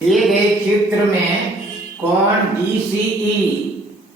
दिए गए चित्र में कोण DCE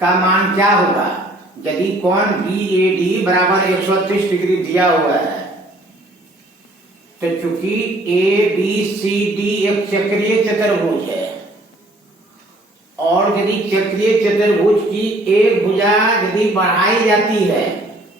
का मान क्या होगा यदि कोण BAD बराबर 130 डिग्री दिया हुआ है। तो चूंकि ABCD एक चक्रीय चतुर्भुज है और यदि चक्रीय चतुर्भुज की एक भुजा यदि बढ़ाई जाती है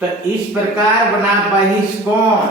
तो इस प्रकार बना बहिष्कोण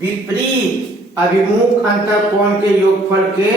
विपरीत अभिमुख अंतःकोण के योगफल के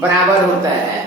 बराबर होता है।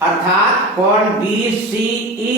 अर्थात कोण DCE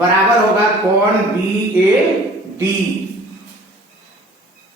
बराबर होगा कोण BAD।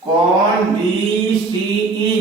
कोण DCE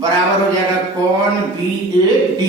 बराबर हो जाएगा कोण BAD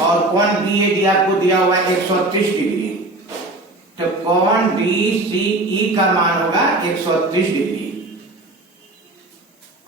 और कोण BAD आपको दिया हुआ है 130 डिग्री। तो कोण DCE का मान होगा 130 डिग्री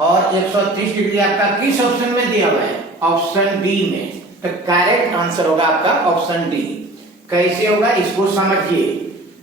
और 130 डिग्री आपका किस ऑप्शन में दिया हुआ है? ऑप्शन डी में। तो करेक्ट आंसर होगा आपका ऑप्शन डी। कैसे होगा इसको समझिए।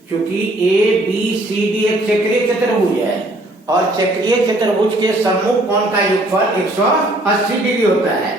क्योंकि ABCD एक चक्रीय चतुर्भुज है और चक्रीय चतुर्भुज के सम्मुख कोण का योगफल 180 डिग्री होता है।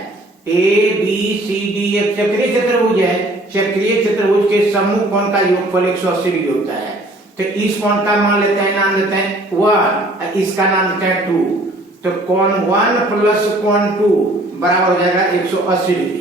ABCD एक चक्रीय चतुर्भुज है, चक्रीय चतुर्भुज के सम्मुख कोण का योगफल 180 डिग्री होता है। तो इस कोण का मान लेते हैं, नाम देते हैं 1, इसका नाम देते हैं 2। तो कोण 1 प्लस कोण 2 बराबर हो जाएगा 180 डिग्री।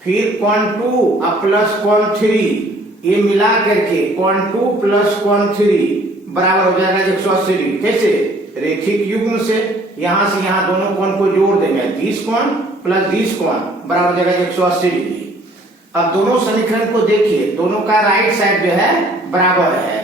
फिर कोण 2 प्लस कोण 3 ये मिला करके कोण 2 प्लस कोण 3 बराबर हो जाएगा 180 डिग्री। कैसे? रेखिक युग्म से यहां दोनों कोण को जोड़ देंगे। 30 कोण प्लस 30 कोण बराबर हो जाएगा 180 डिग्री। अब दोनों समीकरण को देखिए, दोनों का राइट साइड जो है बराबर है।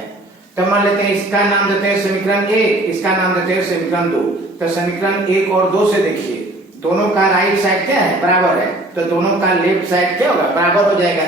तो मान लेते हैं इसका नाम देते हैं समीकरण 1, इसका नाम देते हैं समीकरण 2। तो समीकरण 1 और 2 से देखिए दोनों का राइट साइड क्या है? बराबर है। तो दोनों का लेफ्ट साइड क्या होगा? बराबर हो जाएगा।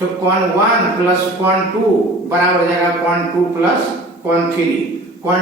तो कोण 1 प्लस कोण 2 बराबर हो जाएगा कोण 2 प्लस कोण 3। कोण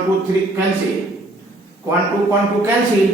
2 3 कैंसिल, कोण 2 कैंसिल।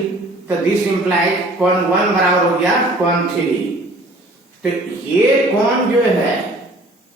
तो दिस इंप्लाइज कोण 1 बराबर हो गया कोण 3। तो ये कोण जो है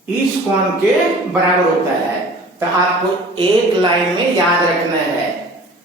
इस कोण के बराबर होता है। तो आपको एक लाइन में याद रखना है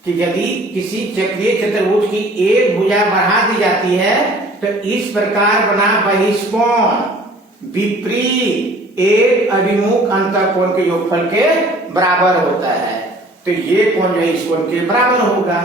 कि यदि किसी चक्रीय चतुर्भुज की एक भुजा बढ़ा दी जाती है तो इस प्रकार बना बहिष्कोण विपरीत एक अभिमुख अंतःकोण के योगफल के बराबर होता है। तो ये कोण जो है इस कोण के बराबर होगा।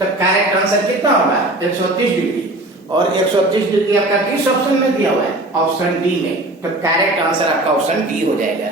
तो करेक्ट आंसर कितना होगा? 130 डिग्री। और 130 डिग्री आपका किस ऑप्शन में दिया हुआ है? ऑप्शन डी में। तो करेक्ट आंसर आपका ऑप्शन डी हो जाएगा।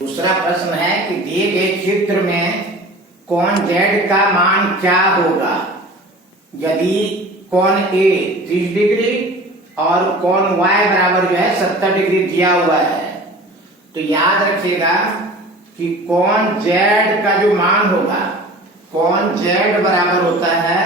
दूसरा प्रश्न है कि दिए गए चित्र में कोण Z का मान क्या होगा यदि कोण A 30 डिग्री और कोण Y बराबर जो है 70 डिग्री दिया हुआ है। तो याद रखिएगा कि कोण Z का जो मान होगा, कोण Z बराबर होता है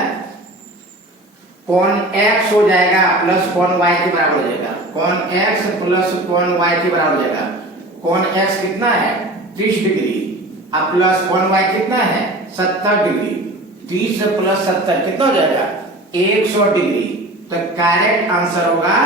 कोण X हो जाएगा प्लस कोण Y के बराबर हो जाएगा। कोण X प्लस कोण Y के बराबर हो जाएगा। कोण X कितना है? 30 डिग्री अब प्लस कोण Y कितना है? 70 डिग्री। 30 प्लस 70 कितना हो जाएगा? 100 डिग्री। तो करेक्ट आंसर होगा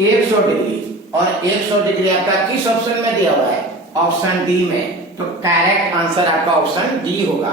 100 डिग्री। और 100 डिग्री आपका किस ऑप्शन में दिया हुआ है? ऑप्शन डी में। तो करेक्ट आंसर आपका ऑप्शन डी होगा।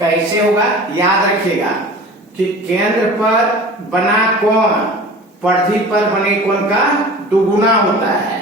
कैसे होगा? याद रखिएगा कि केंद्र पर बना कोण परिधि पर बने कोण का दुगुना होता है।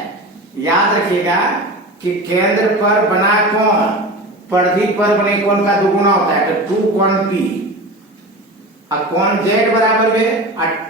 याद रखिएगा कि केंद्र पर बना कोण परिधि पर बने कोण का दुगुना होता है। तो 2 कोण P। अब कोण Z बराबर है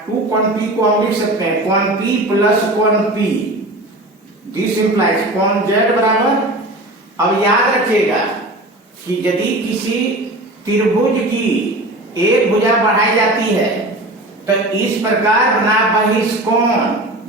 2 कोण P को हम लिख सकते हैं कोण P प्लस कोण P। दिस इंप्लाइज कोण Z बराबर। अब याद रखिएगा कि यदि किसी त्रिभुज की एक भुजा बढ़ाई जाती है तो इस प्रकार बना बहिष्कोण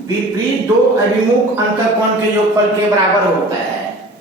विपरीत दो अभिमुख अंतःकोण के योगफल के बराबर होता है।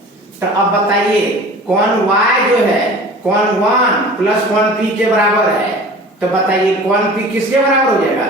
तो अब बताइए कोण Y जो है कोण 1 प्लस कोण P के बराबर है। तो बताइए कोण P किसके बराबर हो जाएगा?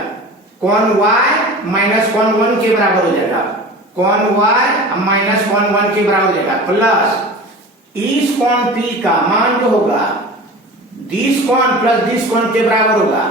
कोण Y माइनस कोण 1 के बराबर हो जाएगा। कोण Y माइनस कोण 1 के बराबर हो जाएगा प्लस इस कोण P का मान जो होगा दिस कोण प्लस दिस कोण के बराबर होगा।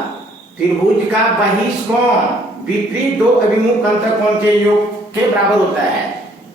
त्रिभुज का बहिष्कोण विपरीत दो अभिमुख अंतःकोण के योग के बराबर होता है।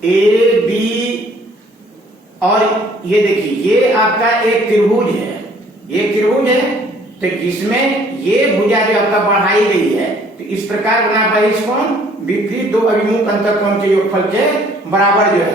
A B और ये देखिए ये आपका एक त्रिभुज है, ये त्रिभुज है। तो जिसमें ये भुजा जो आपका बढ़ाई गई है तो इस प्रकार बना बहिष कोण विपरीत दो अभिमुख अंतःकोण के योगफल के बराबर जो है।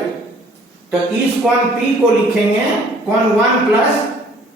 तो इस कोण P को लिखेंगे कोण 1 प्लस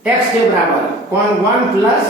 x के बराबर, कोण 1 प्लस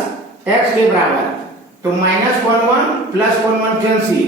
x के बराबर। तो माइनस कोण 1 प्लस कोण 1 कैंसिल,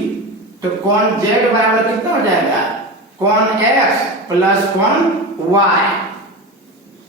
तो कोण Z बराबर कितना हो जाएगा, कोण x प्लस कोण y।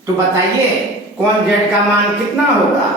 तो बताइए कोण Z का मान कितना होगा,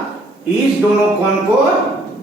इस दोनों कोण को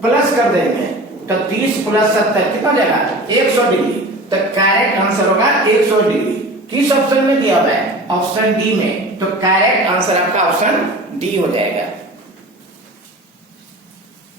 प्लस कर देंगे तो 30 प्लस 70 कितना हो जाएगा, 100 डिग्री। तो करेक्ट आंसर होगा 100 डिग्री। किस ऑप्शन में दिया हुआ है, ऑप्शन डी में। तो करेक्ट आंसर आपका ऑप्शन डी हो जाएगा।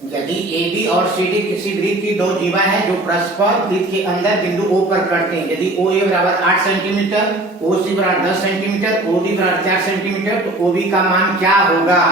यदि AB और CD किसी वृत्त की दो जीवा है जो परस्पर वृत्त के अंदर बिंदु O पर कटते हैं, यदि OA बराबर 8 सेंटीमीटर, OC बराबर 10 सेंटीमीटर, OD बराबर 4 सेंटीमीटर, तो OB का मान क्या होगा।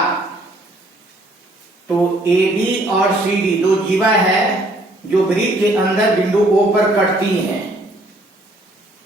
तो AB और CD दो जीवा है जो वृत्त के अंदर बिंदु O पर कटती हैं।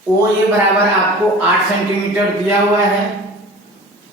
OA बराबर आपको 8 सेंटीमीटर दिया हुआ है,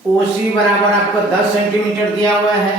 OC बराबर आपको 10 सेंटीमीटर दिया हुआ है,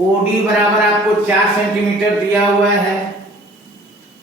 OD बराबर आपको 4 सेंटीमीटर दिया हुआ है।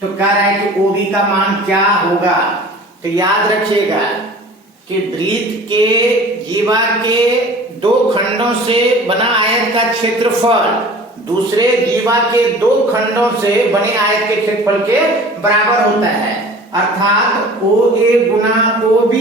तो कह रहा है कि OB का मान क्या होगा। तो याद रखिएगा कि वृत्त के जीवा के दो खंडों से बना आयत का क्षेत्रफल दूसरे जीवा के दो खंडों से बने आयत के क्षेत्रफल के बराबर होता है। अर्थात OA गुना OB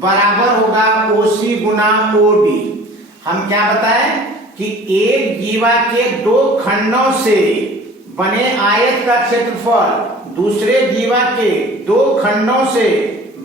बराबर होगा OC गुना OD। हम क्या बताएं कि एक जीवा के दो खंडों से बने आयत का क्षेत्रफल दूसरे जीवा के दो खंडों से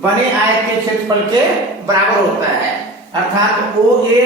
बने आयत के क्षेत्रफल के बराबर होता है। अर्थात OA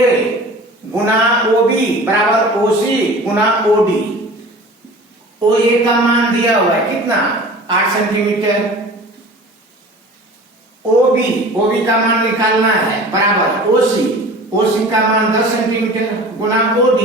गुना OB बराबर OC गुना OD। OA का मान दिया हुआ है कितना, 8 सेंटीमीटर। OB का मान निकालना है बराबर OC का मान 10 सेंटीमीटर गुना OD।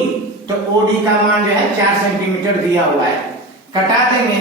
तो OD का मान जो है 4 सेंटीमीटर दिया हुआ है, कटा देंगे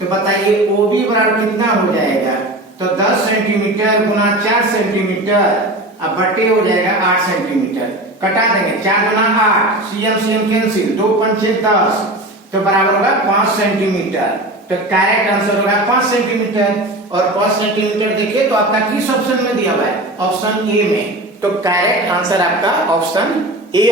तो बताइए OB बराबर कितना हो जाएगा। तो 10 सेंटीमीटर गुना 4 सेंटीमीटर, अब बट्टे हो जाएगा 8 सेंटीमीटर, कटा देंगे 4 गुना 8, CM कैंसिल, 2 पंचे 10, तो बराबर होगा 5 सेंटीमीटर। तो करेक्ट आंसर होगा 5 सेंटीमीटर। और 5 सेंटीमीटर देखिए तो आपका किस ऑप्शन में दिया हुआ है, ऑप्शन ए में। तो करेक्ट आंसर आपका ऑप्शन ए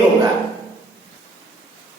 होगा।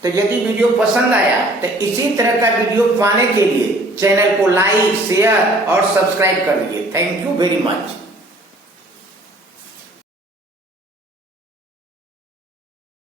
तो यदि वीडियो पसंद आया तो इसी तरह का वीडियो पाने के लिए चैनल को लाइक, शेयर और सब्सक्राइब कर दीजिए। Thank you very much.